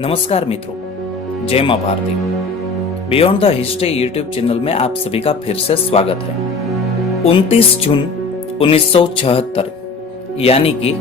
नमस्कार मित्रों, जय मां Bharati. Beyond the History YouTube channel में आप सभी का फिर से स्वागत है। 29 जून 1976 यानी कि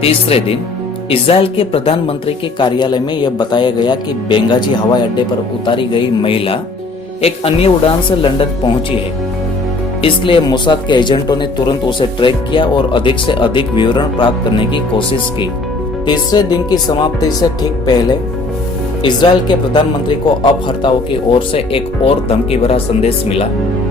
तीसरे दिन इजराइल के प्रधानमंत्री के कार्यालय में यह बताया गया कि बेंगाजी हवाई अड्डे पर उतारी गई महिला एक अन्य उड़ान से लंदन पहुंची है। इसलिए मोसाद के एजेंटों ने तुरंत उसे ट्रैक किया और अधिक से अधिक विवरण प्राप्त करने की कोशिश की। तीसरे दिन की समाप्ति से ठीक पहले इजराइल के प्रधानमंत्री को अपहर्ताओं की ओर से एक और धमकी भरा संदेश मिला।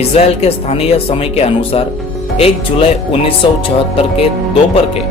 इजराइल के स्थानीय समय के अनुसार 1 जुलाई 1976 के दोपहर के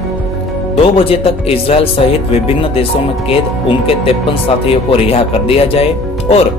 2 बजे तक इजराइल सहित विभिन्न देशों में कैद उनके 53 साथियों को रिहा कर दिया जाए और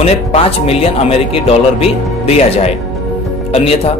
उन्हें $5 मिलियन अमेरिकी डॉलर भी दिया जाए, अन्यथा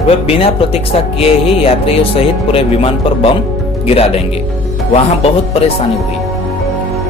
वे बिना प्रतीक्षा किए ही यात्रियों सहित पूरे विमान पर बम गिरा देंगे। वहां बहुत परेशानी हुई।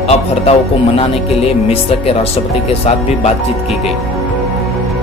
अपहर्ताओं को मनाने के लिए मिस्र के राष्ट्रपति के साथ भी बातचीत की गई।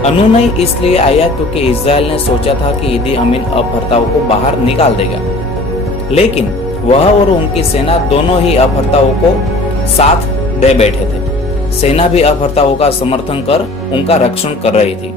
अनुनय इसलिए आया क्योंकि इजराइल ने सोचा था कि ईदी अमीन अपहर्ताओं को बाहर निकाल देगा, लेकिन वह और उनकी सेना दोनों ही अपहर्ताओं को साथ दे बैठे थे। सेना भी अपहर्ताओं का समर्थन कर उनका रक्षण कर रही थी।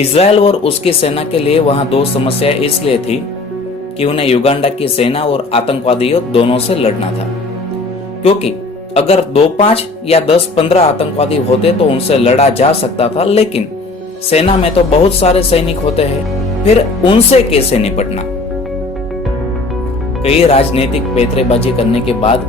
इजराइल और उसकी सेना के लिए वहां 2 समस्याएं इसलिए थी कि उन्हें युगांडा की सेना और आतंकवादियों दोनों से लड़ना था, क्योंकि अगर 2-5 या 10-15 आतंकवादी होते तो उनसे लड़ा जा सकता था, लेकिन सेना में तो बहुत सारे सैनिक होते हैं, फिर उनसे कैसे निपटना। कई राजनीतिक पैंतरेबाजी करने के बाद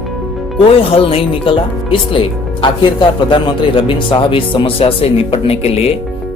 कोई हल नहीं निकला, इसलिए आखिरकार प्रधानमंत्री रबीन साहब इस समस्या से निपटने के लिए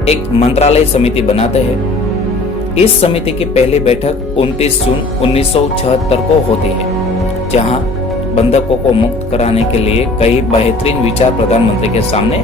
एक मंत्रालय समिति बनाते हैं। इस समिति की पहली बैठक 29 जून 1976 को होती है, जहां बंधकों को मुक्त कराने के लिए कई बेहतरीन विचार प्रधानमंत्री के सामने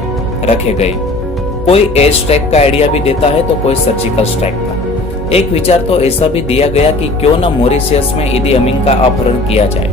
रखे गए। कोई एयर स्ट्राइक का आइडिया भी देता है तो कोई सर्जिकल स्ट्राइक का। एक विचार तो ऐसा भी दिया गया कि क्यों न मॉरिशस में ईदी अमीन का अपहरण किया जाए,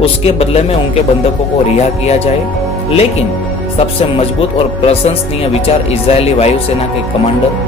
उसके बदले में उनके बंधकों को रिहा किया जाए। लेकिन सबसे मजबूत और प्रशंसनीय विचार इजरायली वायुसेना के कमांडर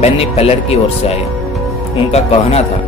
बेन्नी पेलेट की ओर से आए। उनका कहना था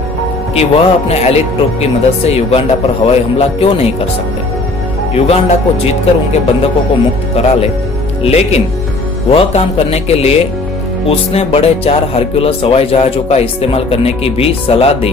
कि वह अपने एलिट ट्रूप की मदद से युगांडा पर हवाई हमला क्यों नहीं कर सकते, युगांडा को जीतकर उनके बंधकों को मुक्त करा ले। लेकिन वह काम करने के लिए उसने बड़े 4 हरक्यूलस हवाई जहाजों का इस्तेमाल करने की भी सलाह दी।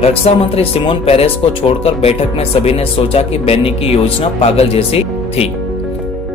रक्षा मंत्री सिमोन पेरेस को छोड़कर बैठक में सभी ने सोचा कि बेन्नी की योजना पागल जैसी थी।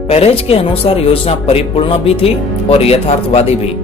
पेरेज के अनुसार योजना परिपूर्ण भी थी और यथार्थवादी भी।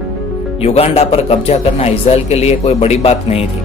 युगांडा पर कब्जा करना इजराइल के लिए कोई बड़ी बात नहीं थी।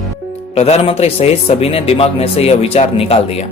प्रधानमंत्री सहित सभी ने दिमाग में से यह विचार निकाल दिया।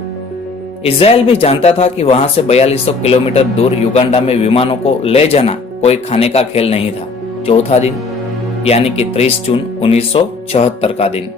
इजराइल भी जानता था कि वहां से 4200 किलोमीटर दूर युगांडा में विमानों को ले जाना कोई खाने का खेल नहीं था। चौथा दिन यानी कि 30 जून 1976 का दिन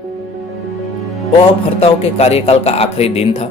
वो अपहर्ताओं के कार्यकाल का आखिरी दिन था।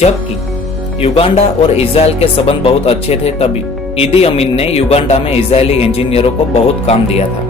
जबकि युगांडा और इजराइल के संबंध बहुत अच्छे थे, तभी ईदी अमीन ने युगांडा में इजरायली इंजीनियरों को बहुत काम दिया था।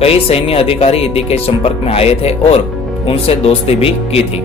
कई सैन्य अधिकारी ईदी के संपर्क में आए थे और उनसे दोस्ती भी की थी,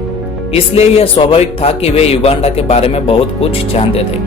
इसलिए यह स्वाभाविक था कि वे युगांडा के बारे में बहुत कुछ जानते थे।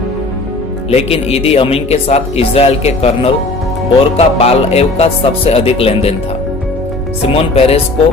लेकिन ईदी अमीन के साथ इजराइल के कर्नल बोरका बालएव का सबसे अधिक लेन देन था। सिमोन पेरेस को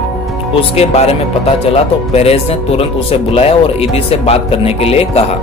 उसके बारे में पता चला तो पेरेस ने तुरंत उसे बुलाया और ईदी से बात करने के लिए कहा।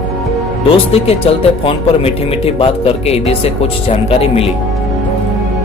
दोस्ती के चलते फोन पर मीठी मीठी बात करके ईदी से कुछ जानकारी मिली।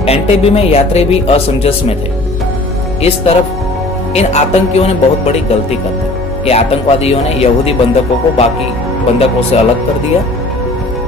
एंटेबी में यात्री भी असमंजस में थे। इस तरफ इन आतंकियों ने बहुत बड़ी गलती कर दी कि आतंकवादियों ने यहूदी बंधकों को बाकी बंधकों से अलग कर दिया।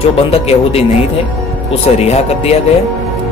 जो बंधक यहूदी नहीं थे उसे रिहा कर दिया गया।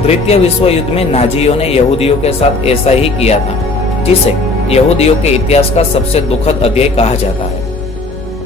तृतीय विश्व युद्ध में नाजियों ने यहूदियों के साथ ऐसा ही किया था, जिसे यहूदियों के इतिहास का सबसे दुखद अध्याय कहा जाता है।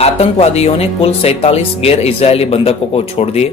आतंकवादियों ने कुल 47 गैर इजरायली बंधकों को छोड़ दिए।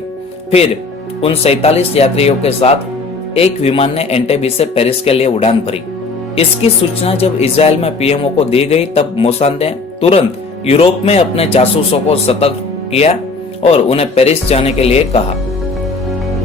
फिर उन 47 यात्रियों के साथ एक विमान ने एंटेबी से पेरिस के लिए उड़ान भरी। इसकी सूचना जब इजराइल में पीएमओ को दी गई तब मोसाद ने तुरंत यूरोप में अपने जासूसों को सतर्क किया और उन्हें पेरिस जाने के लिए कहा।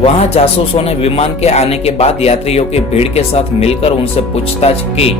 वहां जासूसों ने विमान के आने के बाद यात्रियों की भीड़ के साथ मिलकर उनसे पूछताछ की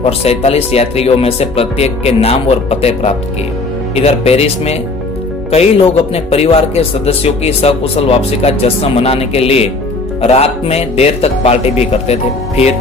और 47 यात्रियों में से प्रत्येक के नाम और पते प्राप्त किए। इधर पेरिस में कई लोग अपने परिवार के सदस्यों की सकुशल वापसी का जश्न मनाने के लिए रात में देर तक पार्टी भी करते थे। फिर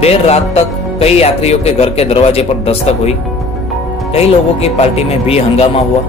देर रात तक कई यात्रियों के घर के दरवाजे पर दस्तक हुई। कई लोगों की पार्टी में भी हंगामा हुआ।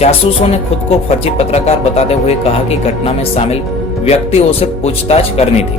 जासूसों ने खुद को फर्जी पत्रकार बताते हुए कहा कि घटना में शामिल व्यक्तियों से पूछताछ करनी थी।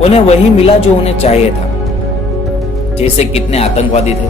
उन्हें वही मिला जो उन्हें चाहिए था, जैसे कितने आतंकवादी थे,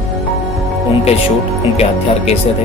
उनके शूट, उनके हथियार कैसे थे,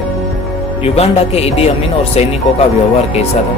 युगांडा के इदी अमीन और सैनिकों का व्यवहार कैसा था,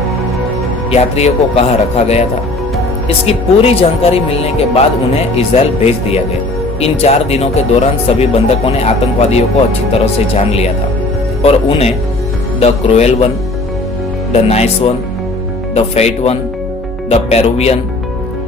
यात्रियों को कहाँ रखा गया था। इसकी पूरी जानकारी मिलने के बाद उन्हें इजराइल भेज दिया गया। इन 4 दिनों के दौरान सभी बंधकों ने आतंकवादियों को अच्छी तरह से जान लिया था और उन्हें the cruel one, the nice one, the fat one, the Peruvian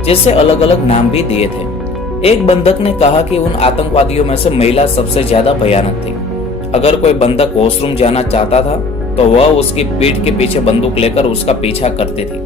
जैसे अलग अलग नाम भी दिए थे। एक बंधक ने कहा कि उन आतंकवादियों में से महिला सबसे ज्यादा भयानक थी। अगर कोई बंधक वॉशरूम जाना चाहता था तो वह उसकी पीठ के पीछे बंदूक लेकर उसका पीछा करती थी।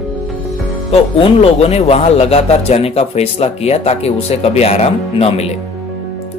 तो उन लोगों ने वहां लगातार जाने का फैसला किया ताकि उसे कभी आराम न मिले।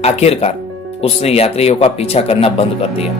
आखिरकार उसने यात्रियों का पीछा करना बंद कर दिया।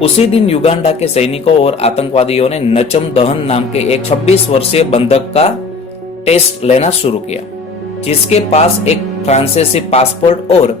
उसी दिन युगांडा के सैनिकों और आतंकवादियों ने नचम दहन नाम के एक 26 वर्षीय बंधक का टेस्ट लेना शुरू किया, जिसके पास एक फ्रांसीसी पासपोर्ट और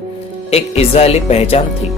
एक इजरायली पहचान थी।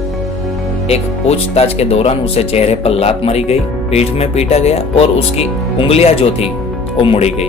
एक पूछताछ के दौरान उसे चेहरे पर लात मारी गई, पीठ में पीटा गया और उसकी उंगलियां जो थी वो मुड़ी गई।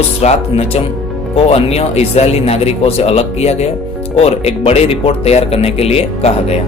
उस रात नचम को अन्य इजरायली नागरिकों से अलग किया गया और एक बड़ी रिपोर्ट तैयार करने के लिए कहा गया।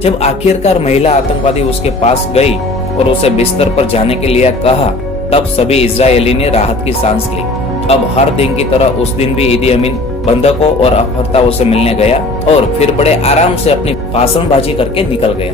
जब आखिरकार महिला आतंकवादी उसके पास गई और उसे बिस्तर पर जाने के लिए कहा, तब सभी इजरायली ने राहत की सांस ली। अब हर दिन की तरह उस दिन भी इदी अमीन बंधकों और अपहर्ताओं से मिलने गया और फिर बड़े आराम से अपनी भाषणबाजी करके निकल गया।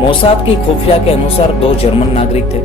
मोसाद की खुफिया के अनुसार 2 जर्मन नागरिक थे,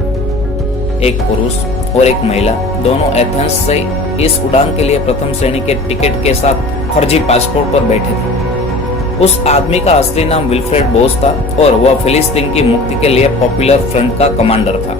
एक पुरुष और एक महिला। दोनों एथेंस से इस उड़ान के लिए प्रथम श्रेणी के टिकट के साथ फर्जी पासपोर्ट पर बैठे थे। उस आदमी का असली नाम विल्फ्रेड बोस था और वह फिलिस्तीन की मुक्ति के लिए पॉपुलर फ्रंट का कमांडर था।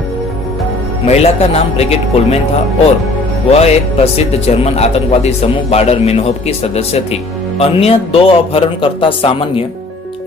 महिला का नाम ब्रिगिट कुलमैन था और वह एक प्रसिद्ध जर्मन आतंकवादी समूह बाडर मिनहोफ की सदस्य थी। अन्य 2 अपहरणकर्ता सामान्य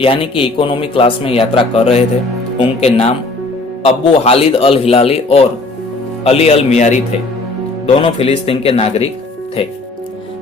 यानी कि इकोनॉमी क्लास में यात्रा कर रहे थे। उनके नाम अबू हालिद अल हिलाली और अली अल मियारी थे। दोनों फिलिस्तीन के नागरिक थे।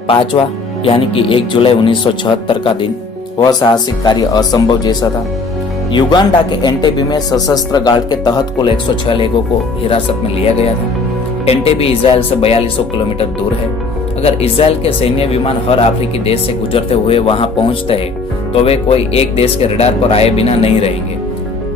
5वां यानी कि 1 जुलाई 1976 का दिन वह साहसिक कार्य असंभव जैसा था। युगांडा के एंटेबी में सशस्त्र गार्ड के तहत कुल 106 लोगों को हिरासत में लिया गया था। एंटेबी इजराइल से 4200 किलोमीटर दूर है। अगर इजराइल के सैन्य विमान हर अफ्रीकी देश से गुजरते हुए वहां पहुंचते हैं तो वे कोई एक देश के रडार पर आए बिना नहीं रहेंगे।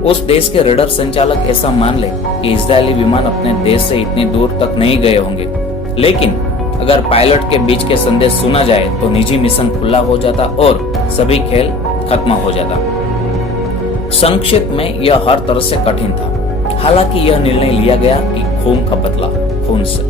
उस देश के रडार संचालक ऐसा मान ले कि इजरायली विमान अपने देश से इतनी दूर तक नहीं गए होंगे, लेकिन अगर पायलट के बीच के संदेश सुना जाए तो निजी मिशन खुला हो जाता और सभी खेल खत्म हो जाता। संक्षिप्त में यह हर तरह से कठिन था। हालांकि यह निर्णय लिया गया कि खून का बदला खून से।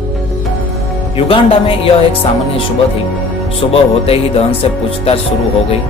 युगांडा में यह एक सामान्य सुबह थी। सुबह होते ही दहन से पूछताछ शुरू हो गई।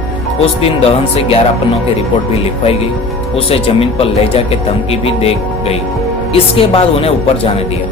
उस दिन दहन से 11 पन्नों की रिपोर्ट भी लिखवाई गई। उसे जमीन पर ले जाके धमकी भी दी गई। इसके बाद उन्हें ऊपर जाने दिया।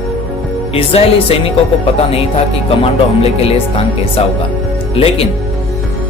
इजरायली सैनिकों को पता नहीं था कि कमांडो हमले के लिए स्थान कैसा होगा, लेकिन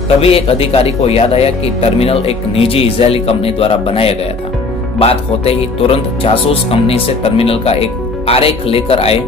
तभी एक अधिकारी को याद आया कि टर्मिनल एक निजी इजरायली कंपनी द्वारा बनाया गया था। बात होते ही तुरंत जासूस कंपनी से टर्मिनल का एक आरेख लेकर आए,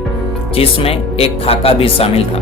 जिसमें एक खाका भी शामिल था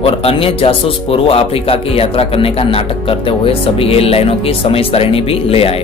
और अन्य जासूस पूर्व अफ्रीका की यात्रा करने का नाटक करते हुए सभी एयरलाइनों की समय सारणी भी ले आए।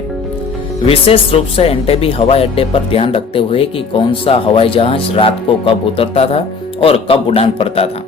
विशेष रूप से एंटेबी हवाई अड्डे पर ध्यान रखते हुए कि कौन सा हवाई जहाज रात को कब उतरता था और कब उड़ान भरता था।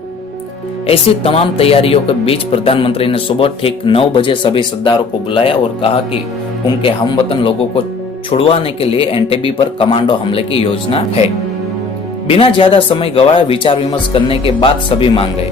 ऐसी तमाम तैयारियों के बीच प्रधानमंत्री ने सुबह ठीक 9 बजे सभी सरदारों को बुलाया और कहा कि उनके हमवतन लोगों को छुड़वाने के लिए एंटेबी पर कमांडो हमले की योजना है। बिना ज्यादा समय गवाए विचार विमर्श करने के बाद सभी मान गए।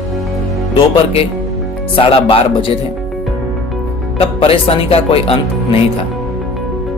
दोपहर के 12:30 बजे थे। तब परेशानी का कोई अंत नहीं था,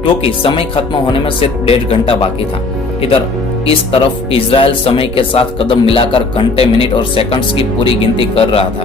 क्योंकि समय खत्म होने में सिर्फ 1.5 घंटा बाकी था। इधर इस तरफ इजराइल समय के साथ कदम मिलाकर घंटे, मिनट और सेकंड्स की पूरी गिनती कर रहा था।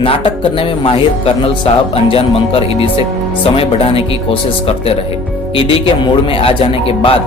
नाटक करने में माहिर कर्नल साहब अनजान बनकर ईदी से समय बढ़ाने की कोशिश करते रहे। ईदी के मूड में आ जाने के बाद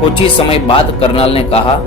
कुछ ही समय बाद कर्नल ने कहा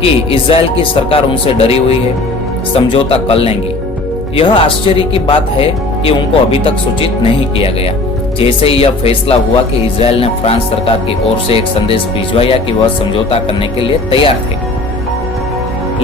कि इजराइल की सरकार उनसे डरी हुई है, समझौता कर लेंगी। यह आश्चर्य की बात है कि उनको अभी तक सूचित नहीं किया गया। जैसे ही यह फैसला हुआ कि इजराइल ने फ्रांस सरकार की ओर से एक संदेश भिजवाया कि वह समझौता करने के लिए तैयार थे,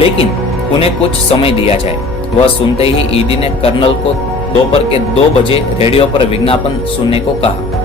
लेकिन उन्हें कुछ समय दिया जाए। वह सुनते ही ईदी ने कर्नल को दोपहर के 2 बजे रेडियो पर विज्ञापन सुनने को कहा।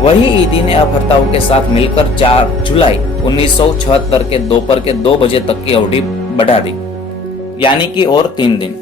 वही ईदी ने अपहर्ताओं के साथ मिलकर 4 जुलाई 1976 के दोपहर के 2 बजे तक की अवधि बढ़ा दी, यानी कि और 3 दिन।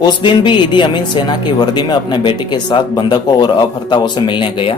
उस दिन भी ईदी अमीन सेना की वर्दी में अपने बेटे के साथ बंधकों और अपहर्ताओं से मिलने गया।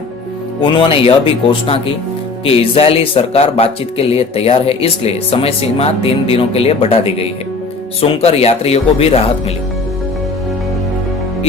उन्होंने यह भी घोषणा की कि इजरायली सरकार बातचीत के लिए तैयार है, इसलिए समय सीमा 3 दिनों के लिए बढ़ा दी गई है। सुनकर यात्रियों को भी राहत मिली।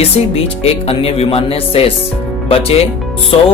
इसी बीच एक अन्य विमान ने शेष बचे 100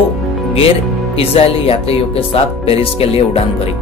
गैर इजरायली यात्रियों के साथ पेरिस के लिए उड़ान भरी।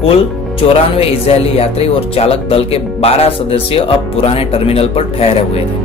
कुल 94 इजरायली यात्री और चालक दल के 12 सदस्य अब पुराने टर्मिनल पर ठहरे हुए थे।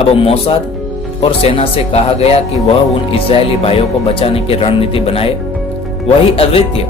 अब मोसाद और सेना से कहा गया कि वह उन इजरायली भाइयों को बचाने की रणनीति बनाए। वही अद्वितीय,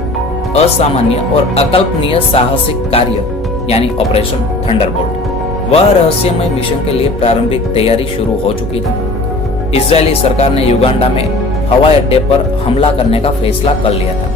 असामान्य और अकल्पनीय साहसिक कार्य यानी ऑपरेशन थंडरबोल्ट। वह रहस्यमय मिशन के लिए प्रारंभिक तैयारी शुरू हो चुकी थी। इजरायली सरकार ने युगांडा में हवाई अड्डे पर हमला करने का फैसला कर लिया था।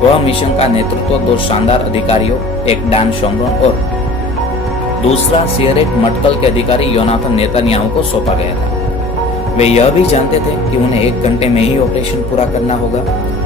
वह मिशन का नेतृत्व 2 शानदार अधिकारियों, एक डान शोमरोन और दूसरा सियरेट मटकल के अधिकारी योनाथन नेतन्याहू को सौंपा गया था। वे यह भी जानते थे कि उन्हें 1 घंटे में ही ऑपरेशन पूरा करना होगा।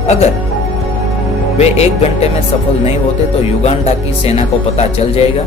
अगर वे 1 घंटे में सफल नहीं होते तो युगांडा की सेना को पता चल जाएगा।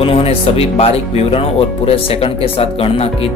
उन्होंने सभी बारीक विवरणों और पूरे सेकंड के साथ गणना की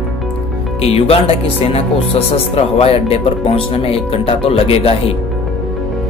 कि युगांडा की सेना को सशस्त्र हवाई अड्डे पर पहुंचने में 1 घंटा तो लगेगा ही।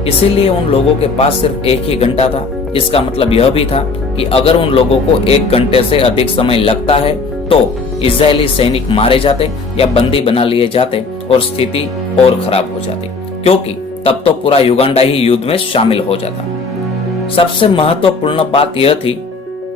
इसीलिए उन लोगों के पास सिर्फ 1 ही घंटा था। इसका मतलब यह भी था कि अगर उन लोगों को 1 घंटे से अधिक समय लगता है तो इजरायली सैनिक मारे जाते या बंदी बना लिए जाते और स्थिति और खराब हो जाती, क्योंकि तब तो पूरा युगांडा ही युद्ध में शामिल हो जाता। सबसे महत्वपूर्ण बात यह थी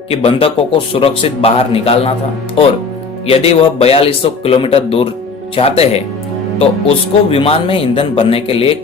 कि बंधकों को सुरक्षित बाहर निकालना था, और यदि वह 4200 किलोमीटर दूर जाते हैं तो उसको विमान में ईंधन भरने के लिए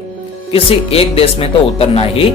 किसी एक देश में तो उतरना ही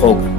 होगा।